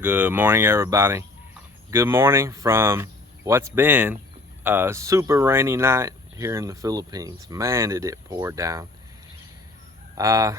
Good morning, everybody. Good morning from what's been a super rainy night here in the Philippines. Man, did it pour down. I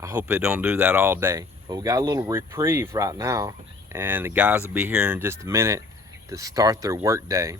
hope it don't do that all day. But we got a little reprieve right now, and the guys will be here in just a minute to start their work day.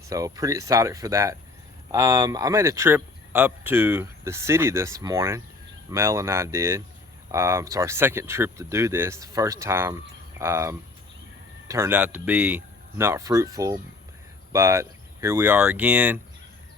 So pretty excited for that. I made a trip up to the city this morning. Mel and I did. It's our second trip to do this. The first time turned out to be not fruitful, but here we are again.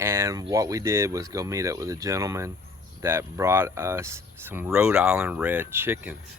And what we did was go meet up with a gentleman that brought us some Rhode Island red chickens.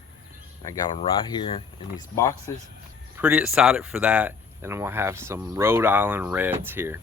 I got them right here in these boxes. Pretty excited for that. And I'm gonna have some Rhode Island reds here.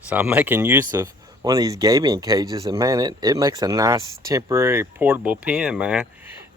So I'm making use of one of these gabion cages, and man, it makes a nice temporary portable pen, man.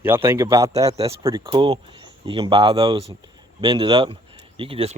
Y'all think about that? That's pretty cool. You can buy those and bend it up. You can just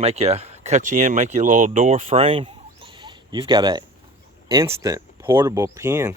cut you in, make you a little door frame. You've got an instant portable pen.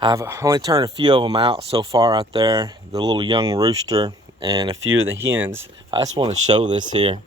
I've only turned a few of them out so far out there. The little young rooster and a few of the hens. I just want to show this here.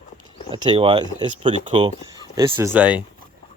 I tell you what, it's pretty cool. This is a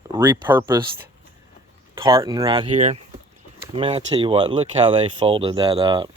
repurposed carton right here. Man, I tell you what, look how they folded that up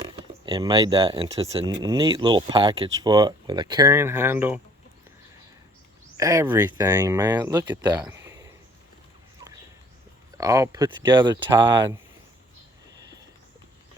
and made that into a neat little package for it with a carrying handle. Everything, man. Look at that. All put together, tied.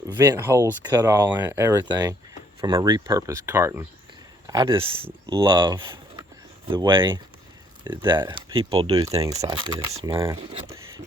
Vent holes cut all in, everything from a repurposed carton. I just love the way that people do things like this, man.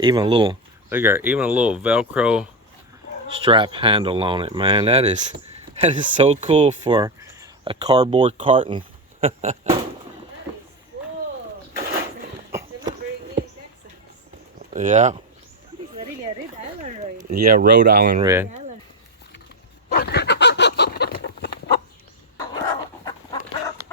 Even a little, look at, even a little Velcro strap handle on it, man. That is so cool for a cardboard carton. Yeah. Yeah, Rhode Island red.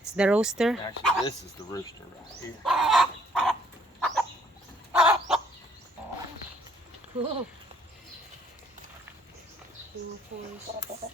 It's the roaster. Actually, this is the rooster right here. Cool. 2, 4, 6.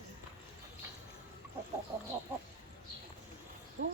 What?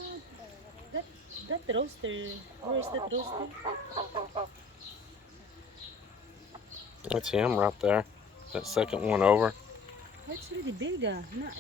That roaster. Where is that roaster? That's him right there. That second one over. That's really big.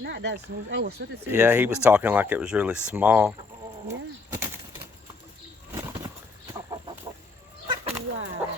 Not that small. I was not that small. Yeah, he was talking like it was really small. Yeah. Wow.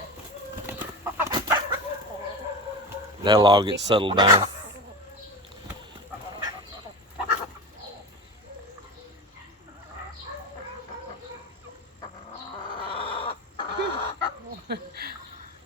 That'll all get settled down.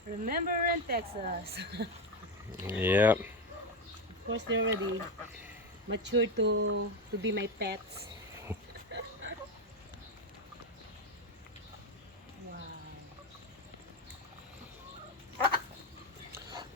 Remember in Texas. Yep. Of course, they're already mature to be my pets. Wow.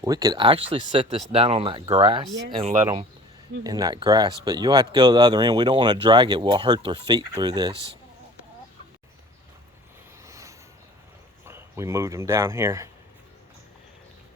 We could actually set this down on that grass, Yes. and let them in that grass, but you'll have to go to the other end. We don't want to drag it. We'll hurt their feet through this. We moved them down here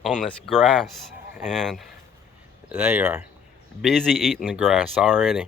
on this grass, and they are busy eating the grass already.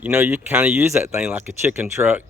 You know, you kind of use that thing like a chicken truck,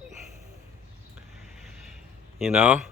you know,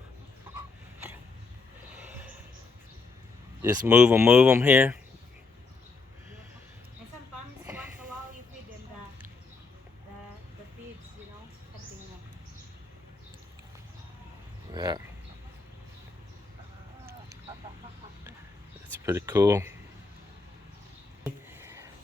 just move them here. And sometimes once a while you feed them the feeds, you know, something like. Yeah, it's pretty cool.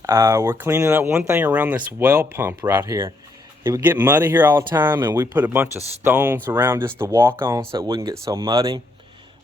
We're cleaning up one thing around this well pump right here. It would get muddy here all the time, and we put a bunch of stones around just to walk on so it wouldn't get so muddy.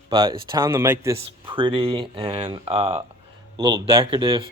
But it's time to make this pretty and a little decorative.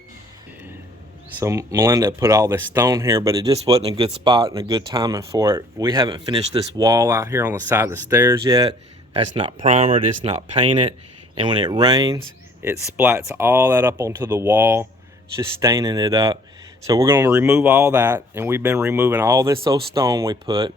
So Melinda put all this stone here, but it just wasn't a good spot and a good timing for it. We haven't finished this wall out here on the side of the stairs yet. That's not primered, it's not painted. And when it rains, it splats all that up onto the wall. It's just staining it up. So we're gonna remove all that, and we've been removing all this old stone we put,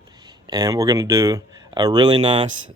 and we're gonna do a really nice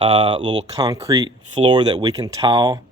little concrete floor that we can tile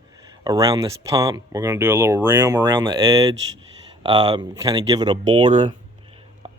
around this pump. We're going to do a little rim around the edge, kind of give it a border,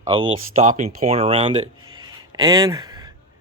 a little stopping point around it. And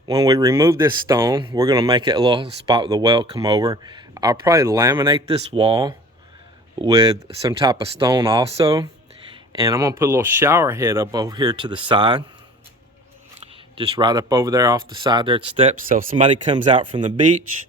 when we remove this stone, we're going to make it a little spot where the well come over. I'll probably laminate this wall with some type of stone also. And I'm going to put a little shower head up over here to the side. Just right up over there off the side there at steps. So if somebody comes out from the beach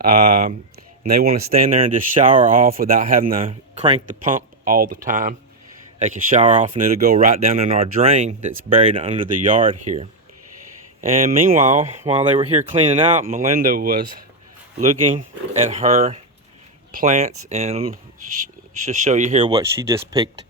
and they want to stand there and just shower off without having to crank the pump all the time, they can shower off and it'll go right down in our drain that's buried under the yard here. And meanwhile, while they were here cleaning out, Melinda was looking at her plants, and she'll show you here what she just picked.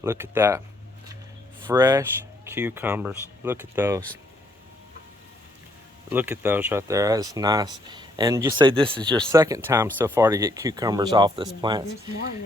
Look at that. Fresh cucumbers. Look at those. Look at those right there. That's nice. And you say this is your second time so far to get cucumbers off this plant.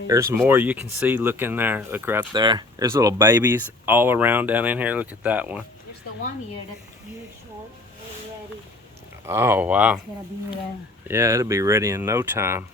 There's more you can see. Look in there. Look right there. There's little babies all around down in here. Look at that one. There's the one here that's huge already. Oh, wow. It's gonna be ready. Yeah, it'll be ready in no time.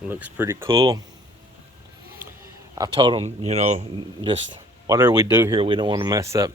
It looks pretty cool. I told them, you know, just whatever we do here, we don't want to mess up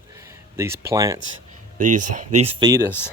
these plants. These feed us.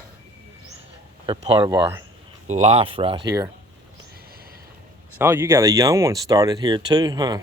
They're part of our life right here. So you got a young one started here too, huh?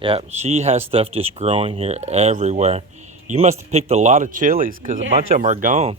Yeah, she has stuff just growing here everywhere. You must have picked a lot of chilies because a bunch of them are gone.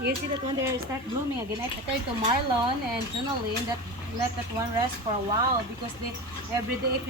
You see that one there start blooming again. I tried to Marlon and Tunalin that let that one rest for a while because they every day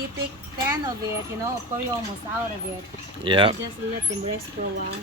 you pick 10 of it, you know, of course you're almost out of it. Yeah. So just let them rest for a while.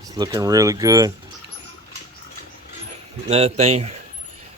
It's looking really good. Another thing,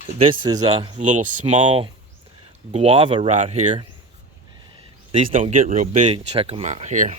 this is a little small guava right here. These don't get real big. Check them out here.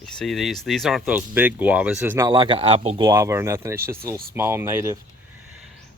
You see these aren't those big guavas. It's not like an apple guava or nothing. It's just a little small native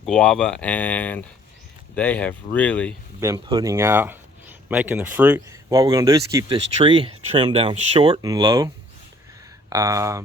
guava, and they have really been putting out, making the fruit. What we're gonna do is keep this tree trimmed down short and low. I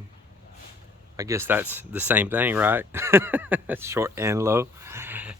guess that's the same thing, right? Short and low.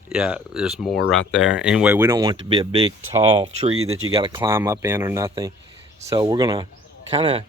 Yeah, there's more right there. Anyway, we don't want it to be a big tall tree that you got to climb up in or nothing. So we're gonna kind of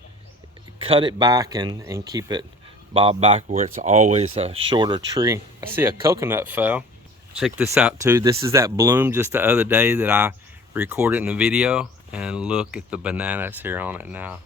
cut it back and keep it bobbed back where it's always a shorter tree. I see a coconut fell. Check this out too. This is that bloom just the other day that I recorded in the video, and look at the bananas here on it now.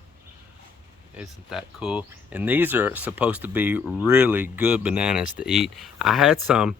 Isn't that cool? And these are supposed to be really good bananas to eat. I had some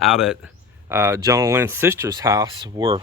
out at John and Lynn's sister's house where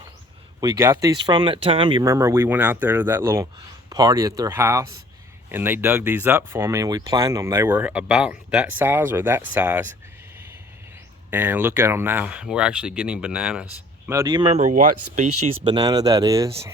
we got these from that time. You remember we went out there to that little party at their house and they dug these up for me and we planted them. They were about that size or that size. And look at them now. We're actually getting bananas. Mel, do you remember what species banana that is?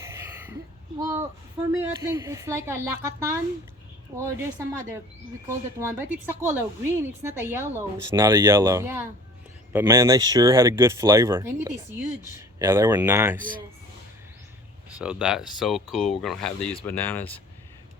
Well, for me, I think it's like a lakatan, or there's some other, we call that one, but it's a color green. It's not a yellow. It's not a yellow. Yeah. But man, they sure had a good flavor. And it is huge. Yeah, they were nice. Yes. So that's so cool. We're gonna have these bananas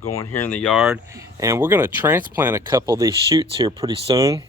going here in the yard, and we're gonna transplant a couple of these shoots here pretty soon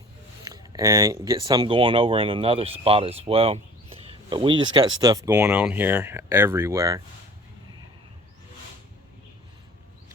and get some going over in another spot as well. But we just got stuff going on here everywhere.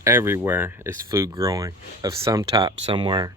Everywhere is food growing of some type somewhere.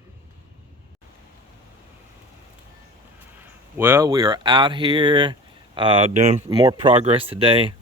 Well, we are out here doing more progress today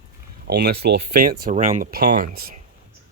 on this little fence around the ponds.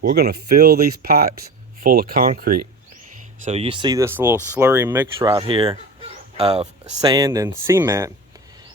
We're gonna fill these pipes full of concrete. So you see this little slurry mix right here of sand and cement.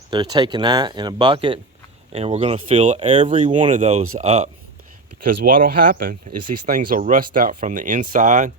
They're taking that in a bucket and we're gonna fill every one of those up, because what'll happen is these things will rust out from the inside,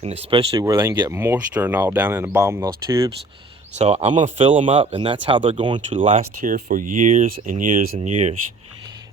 and especially where they can get moisture and all down in the bottom of those tubes. So I'm gonna fill them up, and that's how they're going to last here for years and years and years,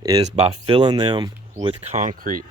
is by filling them with concrete.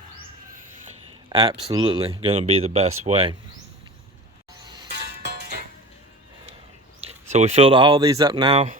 Absolutely gonna be the best way. So we filled all these up now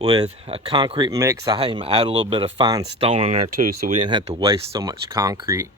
with a concrete mix. I had him add a little bit of fine stone in there too, so we didn't have to waste so much concrete.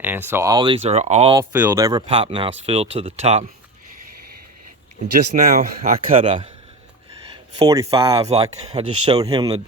And so all these are all filled. Every pipe now is filled to the top. Just now I cut a 45, like I just showed him to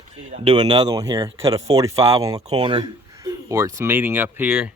do another one here. Cut a 45 on the corner where it's meeting up here.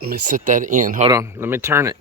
Let me set that in. Hold on. Let me turn it.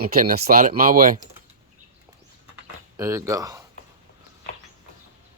Okay, now slide it my way. There you go.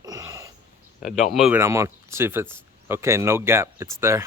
Now don't move it. I'm going to see if it's okay. No gap. It's there.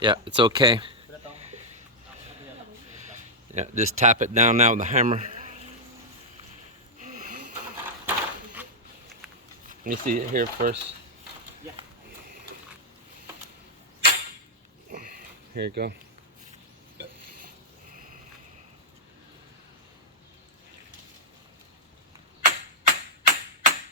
Yeah, it's okay. Yeah, just tap it down now with the hammer. Let me see it here first. Here you go.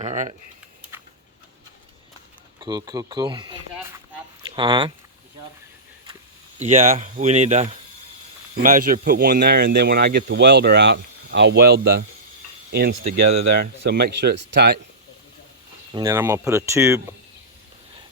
All right. Cool, cool, cool. Huh? Yeah, we need to measure, put one there, and then when I get the welder out, I'll weld the ends together there. So make sure it's tight. And then I'm gonna put a tube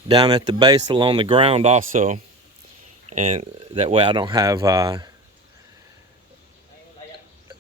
down at the base along the ground also. And that way I don't have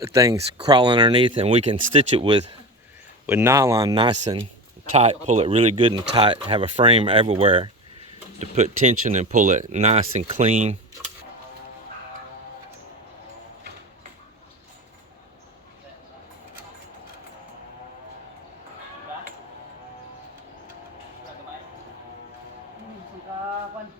things crawling underneath, and we can stitch it with nylon nice and tight, pull it really good and tight, have a frame everywhere to put tension and pull it nice and clean.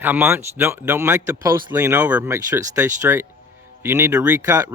How much? Don't make the post lean over. Make sure it stays straight. If you need to recut.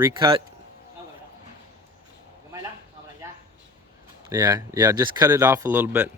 Yeah, just cut it off a little bit.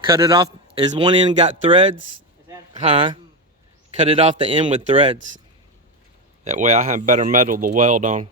Cut it off. Is one end got threads? Huh? Cut it off the end with threads. That way I have better metal to weld on.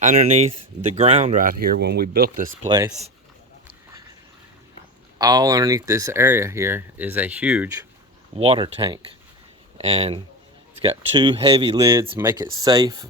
Underneath the ground right here when we built this place, all underneath this area here is a huge water tank. And it's got two heavy lids, make it safe.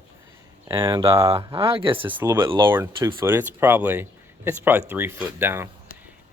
And I guess it's a little bit lower than 2 foot. It's probably 3 foot down.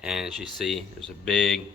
And as you see, there's a big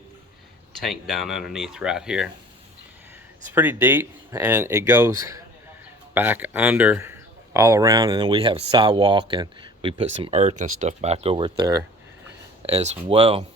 tank down underneath right here. It's pretty deep, and it goes back under all around, and then we have a sidewalk, and we put some earth and stuff back over it there as well.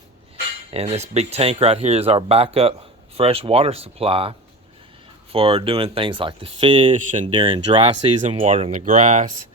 And this big tank right here is our backup fresh water supply for doing things like the fish and during dry season, watering the grass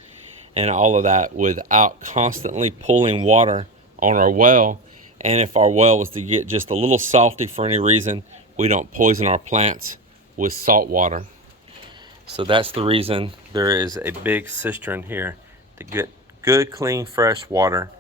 and all of that without constantly pulling water on our well. And if our well was to get just a little salty for any reason, we don't poison our plants with salt water. So that's the reason there is a big cistern here to get good, clean, fresh water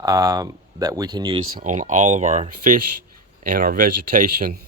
that we can use on all of our fish and our vegetation.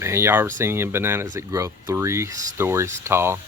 Man, y'all ever seen any bananas that grow 3 stories tall?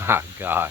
My God.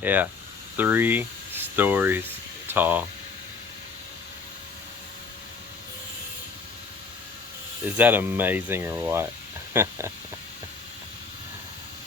Yeah, 3 stories tall. Is that amazing or what?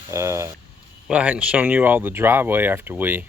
Well, I hadn't shown you all the driveway after we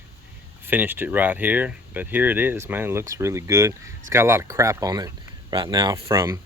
finished it right here, but here it is, man. It looks really good. It's got a lot of crap on it right now from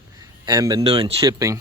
and been doing chipping.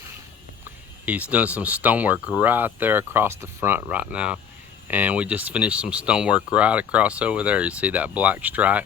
He's done some stonework right there across the front right now, and we just finished some stonework right across over there. You see that black stripe?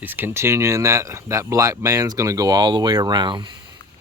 He's continuing that black band's gonna go all the way around.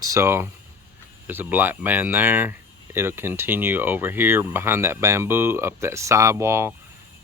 So there's a black band there. It'll continue over here behind that bamboo, up that sidewall,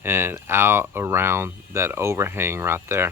and out around that overhang right there.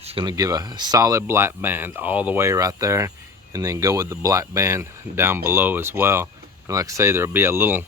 It's gonna give a solid black band all the way right there, and then go with the black band down below as well. And like I say, there'll be a little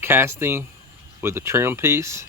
casting with a trim piece,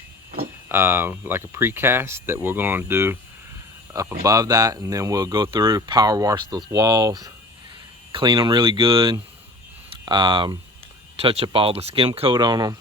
like a precast that we're going to do up above that, and then we'll go through, power wash those walls, clean them really good, touch up all the skim coat on them,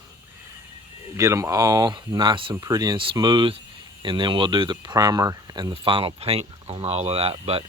get them all nice and pretty and smooth, and then we'll do the primer and the final paint on all of that. But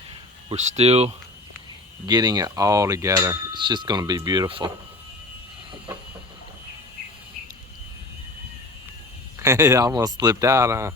we're still getting it all together. It's just going to be beautiful. It almost slipped out, huh?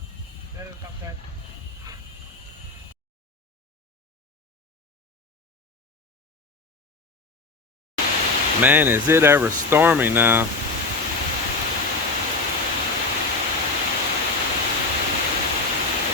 Man, is it ever stormy now.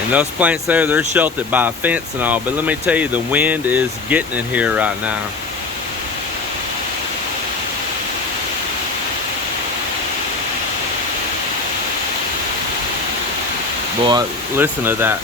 And those plants there, they're sheltered by a fence and all, but let me tell you, the wind is getting in here right now. Boy, listen to that.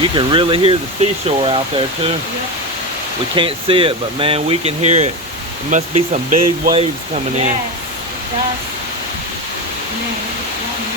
You can really hear the seashore out there too. Yep. We can't see it, but man, we can hear it. It must be some big waves coming in. Yes, it does. Yeah, it's coming.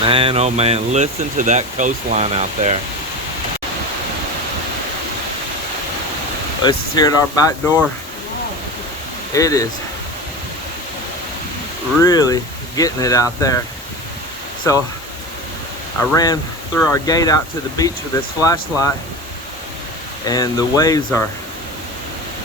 Man, oh man, listen to that coastline out there. This is here at our back door. It is really getting it out there. So I ran through our gate out to the beach with this flashlight, and the waves are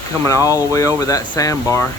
coming all the way over that sandbar,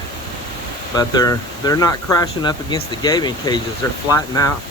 but they're not crashing up against the gaming cages. They're flattening out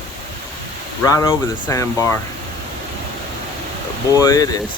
right over the sandbar. But boy, it is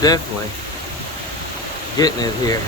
definitely getting it here.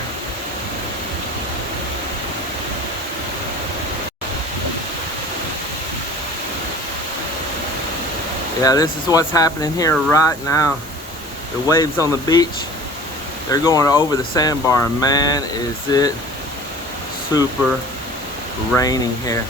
Yeah, this is what's happening here right now. The waves on the beach, they're going over the sandbar, and man, is it super raining here.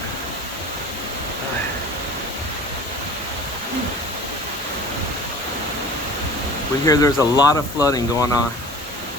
We hear there's a lot of flooding going on.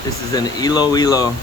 This is in Iloilo,